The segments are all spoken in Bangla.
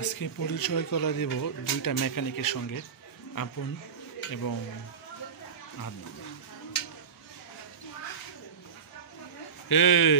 আজকে পরিচয় করা দেব দুইটা মেকানিকের সঙ্গে, আপন এবং আদনান। এই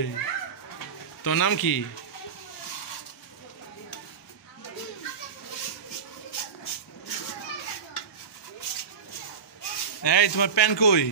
তোর নাম কি? এই তোমার প্যান কই?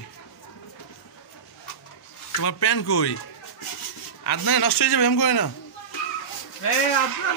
তোমার প্যান কই? আদনান নষ্ট হয়ে যাবে, এম করে না।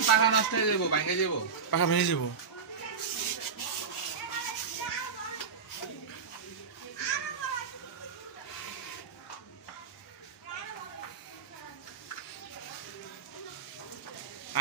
পাখা নষ্ট হয়ে যাবো, ভেঙে যাবো, পাখা ভেঙে যাবো।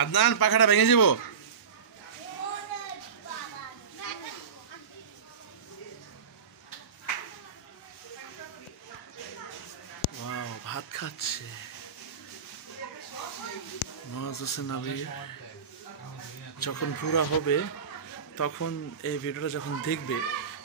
আদনান পাখাটা ভেঙে যাবো। ভাত খাচ্ছে নওয়াজ হোসেন আলী। যখন পুরা হবে তখন এই ভিডিওটা যখন দেখবে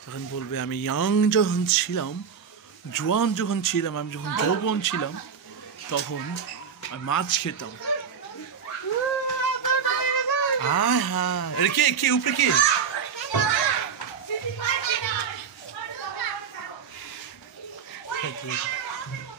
তখন বলবে আমি ইয়াং যখন ছিলাম, জোয়ান যখন ছিলাম, আমি যখন যৌবন ছিলাম তখন আমি মাছ খেতাম। হ্যাঁ হ্যাঁ, এটা কে কে উপরে কে?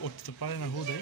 উঠতে তো পারে না হুদে।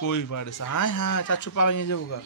কই পারে? হ্যাঁ হ্যাঁ, চারশো পা ভেঙে যাবো গা।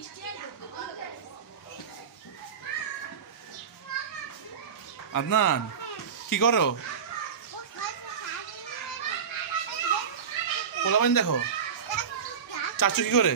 আদনান কি করো? পোলাবাইন দেখো চাচু কি করে,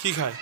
কি খায়?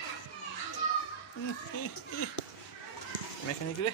মেকানিক রে।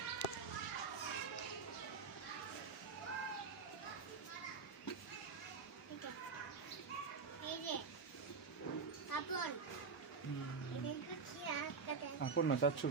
আপন না চাচু।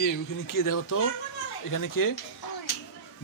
কে ওখানে? কে দেখো তো এখানে কে?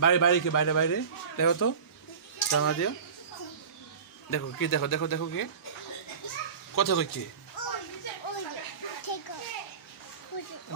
বাইরে বাইরে কে? বাইরে বাইরে দেখো তো, জানা দিও। দেখো কে? দেখো দেখো দেখো কে? কথা কই কে?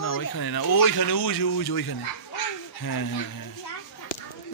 না ওইখানে না, ওইখানে, ওই যে ওই যে ওইখানে। হ্যাঁ হ্যাঁ হ্যাঁ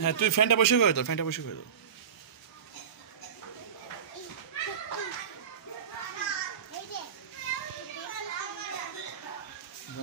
হ্যাঁ, তুই ফ্যানটা বসে করে দাও, ফ্যানটা বসে করে দাও।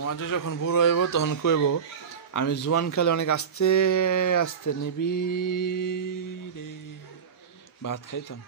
মাঝে যখন বুড়ো হইব তখন কইব আমি জোয়ান খালে অনেক আস্তে আস্তে নিবি রে ভাত খাইতাম।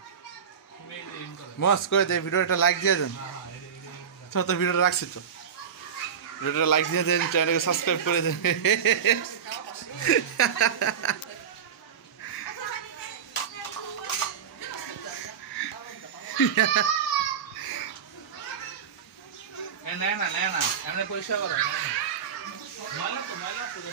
মস্ত করে দে, ভিডিওটা লাইক দিয়ে দেন। তো ভিডিওটা রাখছি তো, ভিডিওটা লাইক দিয়ে দেন, চ্যানেলকে সাবস্ক্রাইব করে দেন।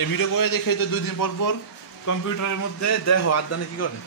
এই ভিডিও করে দেখে তো 2 দিন পর পর কম্পিউটারের মধ্যে দেখো আদনানে কি করে।